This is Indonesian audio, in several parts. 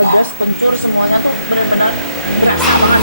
pedas, kencur, semuanya tuh benar-benar berasa banget.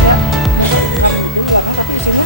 Kayak berasa ikan gitu luarnya, tapi isinya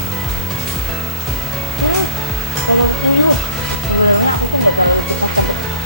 telur puyuh. Sebenarnya aku tuh nggak terlalu suka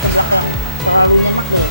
seblak yang terlalu nyemak deh.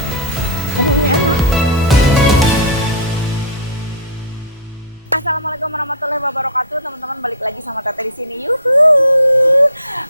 Tapi ini enak. Assalamualaikum warahmatullahi wabarakatuh, teman-teman, balik lagi sama Teteh di sini. Yuhu.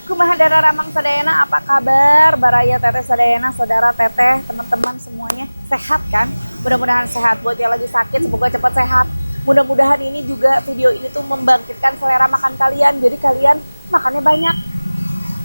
Kumaha dara ramang sadayana, apa kabar? Baraya Teteh sadayana, saudara Teteh, teman-teman semuanya sehat kan? Mudah-mudahan sehat. Buat yang lagi sakit semoga cepat sehat. Mudah-mudahan ini juga video ini tuh membangkitkan selera makan kalian. Jadi kalian makannya banyak,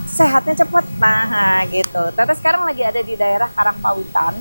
sehatnya cepat. Nah, gitu. Teteh sekarang lagi ada di daerah Karangpawitan,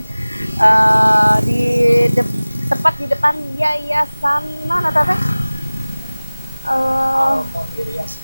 tepat di depan yayasan mana Teteh?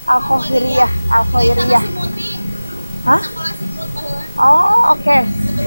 Al-Khoiriyah. Hah? Oh, oke.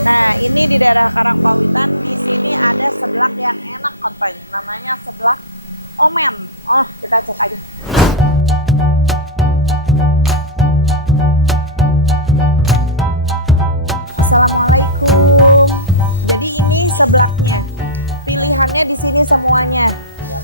Nah, ini di daerah Karangpawitan. Di sini ada seblak yang enak katanya. Namanya seblak Omen. Oh, kita cek aja. Assalamualaikum. Jadi ini seblaknya. Pilihannya di sini semuanya.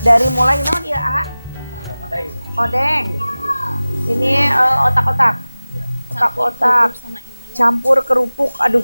Dari mulai dia odeng. Ini otak-otak. Otak-otak. Campur kerupuk. Aduh,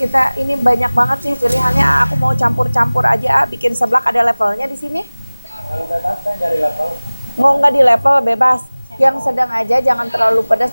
kita ini banyak banget nih pilihannya. Aku mau campur-campur aja. Bikin seblak ada levelnya di sini. Kalau bebas dari level. Mau nggak di level bebas. Yang sedang aja, jangan terlalu pedas.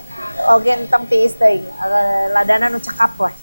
Oke, entong tiis teuing. Ladana nu cakap weh.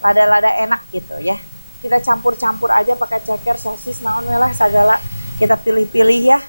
Lada-lada enak gitu ya. Kita campur-campur aja pakai ceker, sosis, naon lah segala. Kita pilih-pilih ya.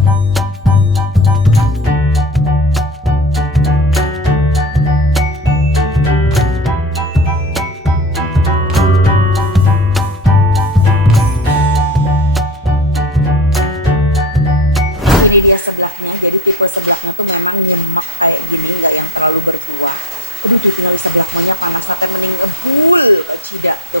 Ini dia seblaknya, jadi tipe seblaknya tuh memang nyemek kayak gini, nggak yang terlalu berkuah. Aduh tuh tinggal di seblaknya panas nanti mending ngebul Kak Cida tuh.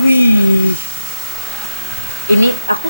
Wih, ini aku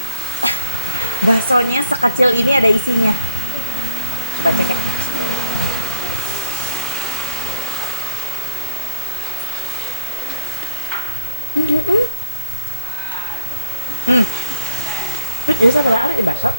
baksonya sekecil ini ada isinya. Coba cek ya. Biasa pada ada di bakso.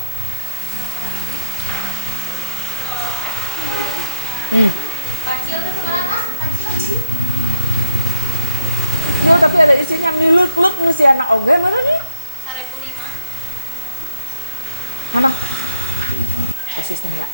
Yo, tapi ada isinya milek-lek nu si anak oge mana nih? Mana? Kasih setengah.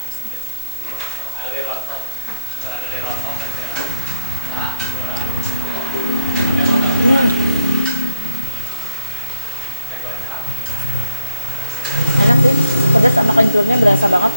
Enak sih, pedas sama kencurnya berasa banget.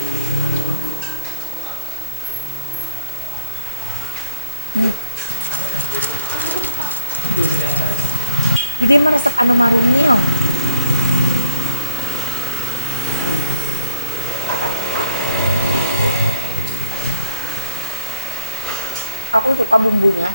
Jadi meresep anu marumil. Aku suka bumbunya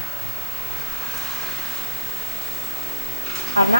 karena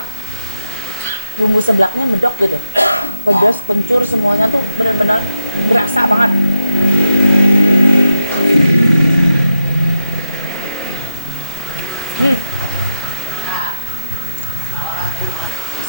bumbu seblaknya medok gitu, pedas, kencur, semuanya tuh benar-benar berasa banget.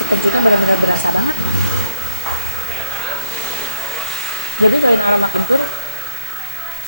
Kencurnya benar-benar berasa banget. Jadi selain aroma kencur,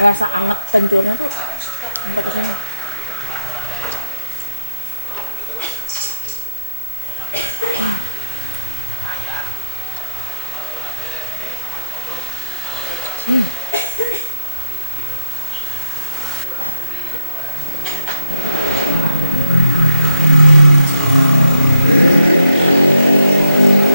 rasa anget kencurnya tuh sampai ke sini.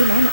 Gimana?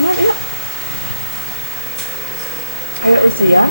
Iya. Kayak usian,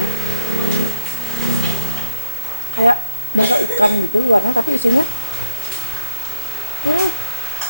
kayak bakso ikan gitu luarnya, tapi isinya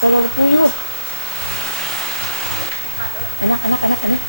telur puyuh. Enak ini.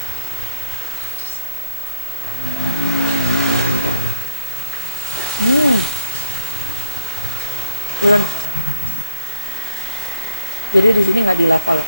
turun. Jadi di sini nggak di level.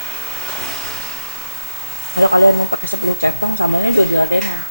Kalau kalian mau pakai 10 centong, sambalnya 2 diladenan.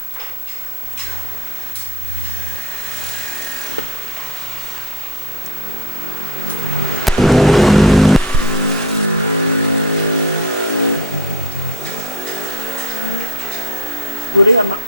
Gurih sama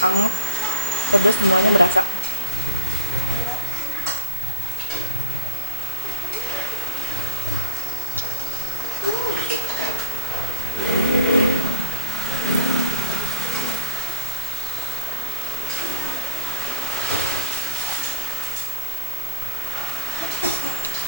anget, pedas semuanya berasa.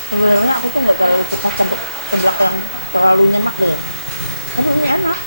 Sebenarnya aku tuh nggak terlalu suka seblak yang terlalu nyemak deh. Karena ini enak.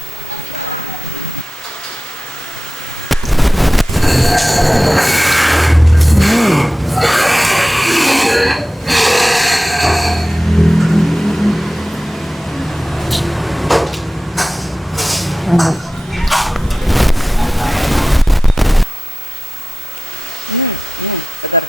Segar.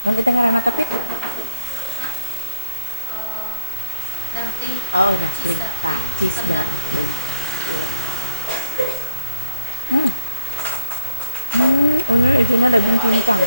Nanti tengah rana tapit. Dumpling. Oh, dumpling. Cheese dumpling. Ini isinya daging cincang.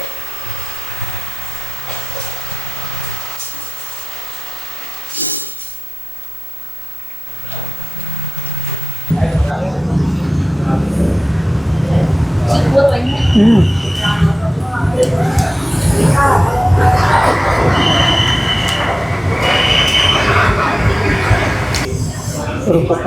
Kerupuk.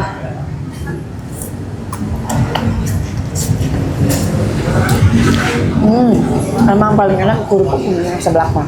Emang paling enak kerupuk yang sebelah mah.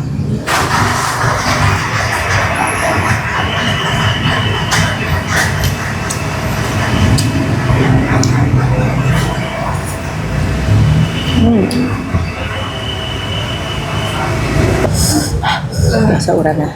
Rasa uratnya.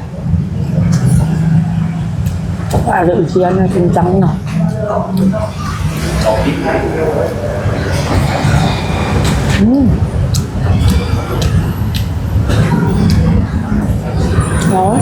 Ada isiannya cincangnya. Oh.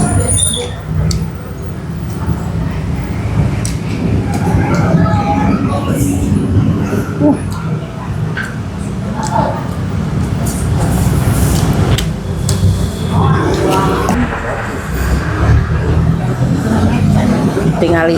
Tingali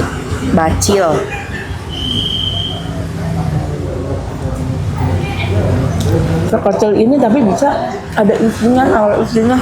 bacil. Sekecil ini tapi bisa ada isinya, awal isinya.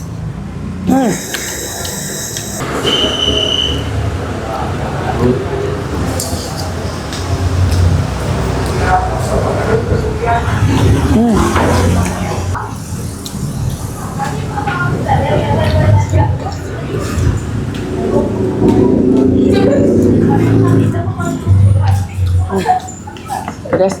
Pedas.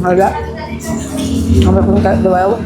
Ada. Sampai pun kayak dua.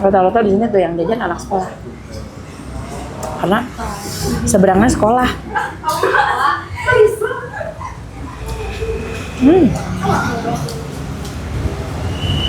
Rata-rata di sini tuh yang jajan anak sekolah. Karena seberangnya sekolah.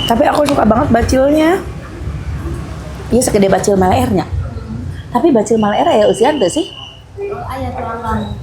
Tapi aku suka banget bacilnya. Iya segede bacil Malairenya. Tapi bacil Malaire ya usian tuh sih. Ayah tulang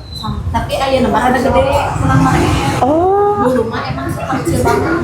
tapi ayah nambah ada gede tulang mana? Oh. Dulu mah emang kecil banget.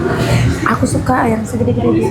Aku suka yang segede-gede gitu.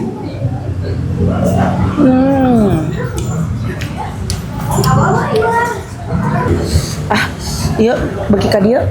Yuk bagi ka dia.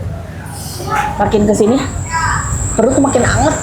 Makin kesini perut tuh makin anget.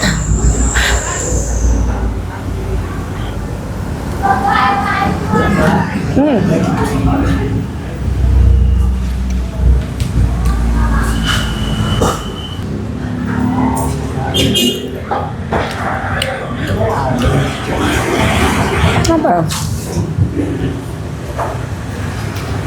Apa?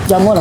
Jamur.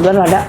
segar ada.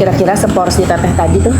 Kira-kira seporsi teteh tadi tuh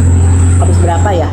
habis berapa ya?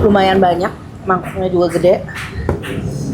Lumayan banyak, mangkoknya juga gede.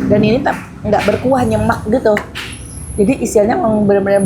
Dan ini nggak berkuah, nyemak gitu. Jadi isiannya memang benar-benar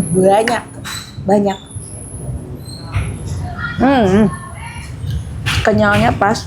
banyak. Kenyalnya pas.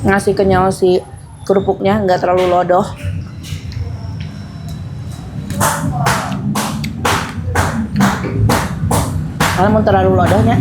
Ngasih kenyal si kerupuknya, nggak terlalu lodoh. Kalau mau terlalu lodohnya,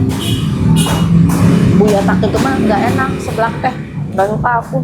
buyatak itu mah nggak enak, seblak teh nggak suka aku.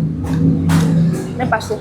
Ini pasti.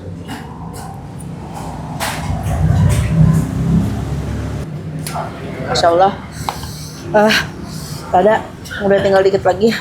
Masya Allah. Ada udah tinggal dikit lagi.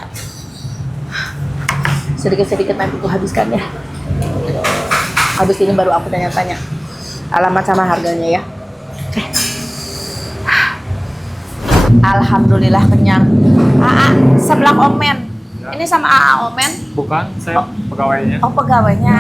Sedikit-sedikit nanti aku habiskan ya. Habis ini baru aku tanya-tanya alamat sama harganya ya. Oke. Alhamdulillah kenyang. Seblak omen. Ya. Ini sama AA omen. Bukan, saya pegawainya. Oh pegawainya.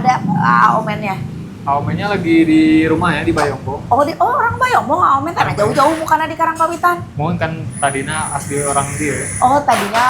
Ada AA omennya. Aumennya lagi di rumah ya, di Bayongko. Orang Bayongbong AA omen karena jauh-jauh bukan di Karangpawitan. Mohon kan tadinya asli orang dia. Oh tadinya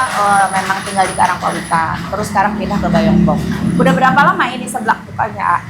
memang tinggal di Karangpawitan. Terus sekarang pindah ke Bayongbong. Udah berapa lama ini seblak bukannya?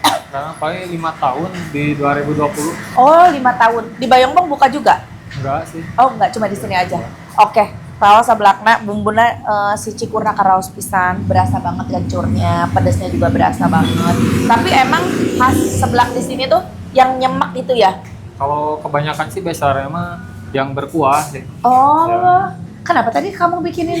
Karena paling 5 tahun di 2020. Oh 5 tahun. Di Bayongbong buka juga? Enggak sih. Oh enggak, cuma di sini aja. Oke, raos seblakna bumbuna si cikurna karaos pisan, berasa banget gancurnya, pedasnya juga berasa banget. Tapi emang khas seblak di sini tuh yang nyemek gitu ya? Kalau kebanyakan sih biasanya mah yang berkuah sih. Oh, Ya. kenapa tadi kamu bikinin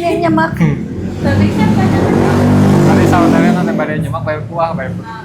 yang nyemek? Tadi saudaranya nanti badai nyemak, bayar kuah,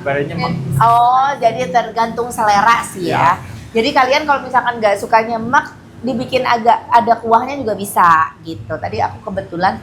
badai nyemak. Oh, jadi tergantung selera sih ya. Jadi kalian kalau misalkan nggak suka nyemek, dibikin agak ada kuahnya juga bisa gitu. Tadi aku kebetulan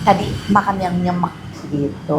tadi makan yang nyemek gitu.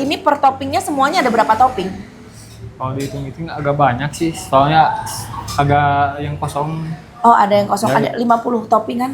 Ini per toppingnya semuanya ada berapa topping? Kalau dihitung-hitung agak banyak sih, soalnya agak yang kosong. Oh ada yang kosong, Ya. ada 50 toppingan?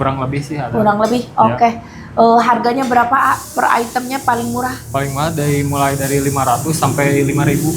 Kurang lebih sih ada. Kurang lebih, Ya. oke. Harganya berapa per itemnya paling murah? Paling mahal mulai dari 500 sampai 5.000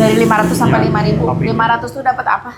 Dari 500 sampai Ya, 5.000. topping. 500 tuh dapat apa?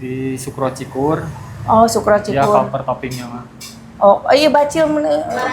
di Sukro Cikur. Oh sukro Ya kalau cikur. per toppingnya mah Oh iya bacil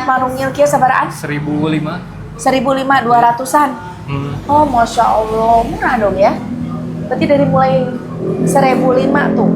marungil kia sabaraan? 1.005. 1.500, 200-an. Oh masya Allah, murah dong ya. Berarti dari mulai 1.005 tuh,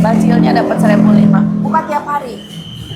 bacilnya dapat 1.005. Buka tiap hari.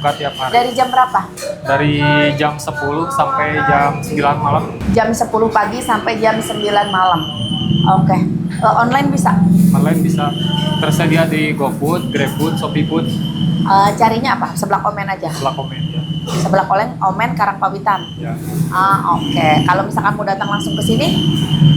Buka tiap hari. Dari jam berapa? Dari jam 10 sampai jam 9 malam. Jam 10 pagi sampai jam 9 malam. Oke. Online bisa? Online bisa tersedia di GoFood, GrabFood, ShopeeFood, Carinya apa? Seblak omen aja. sebelah komen ya. Seblak omen Karangpawitan. Ya. Oke. Kalau misalkan mau datang langsung ke sini,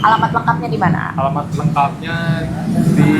alamat lengkapnya di mana? Alamat lengkapnya di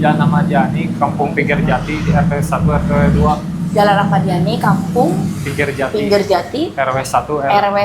Jalan Ahmad Yani, Kampung Pinggir Jati, di RT 1 RT 2 Jalan Ahmadiani, Kampung Pinggir Jati, Pinggir Jati, RW 1 RW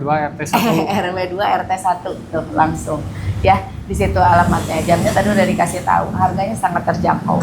2 RT 1. RW 2 RT 1 tuh langsung ya, di situ alamatnya. Jamnya tadi udah dikasih tahu, harganya sangat terjangkau.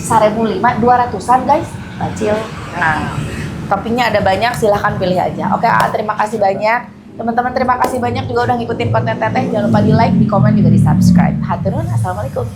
1.005, 200-an guys, kecil. Nah, toppingnya ada banyak, silahkan pilih aja. Oke, terima kasih banyak teman-teman, terima kasih banyak juga udah ngikutin konten Teteh. Jangan lupa di like, di komen, juga di subscribe. Haturun, assalamualaikum.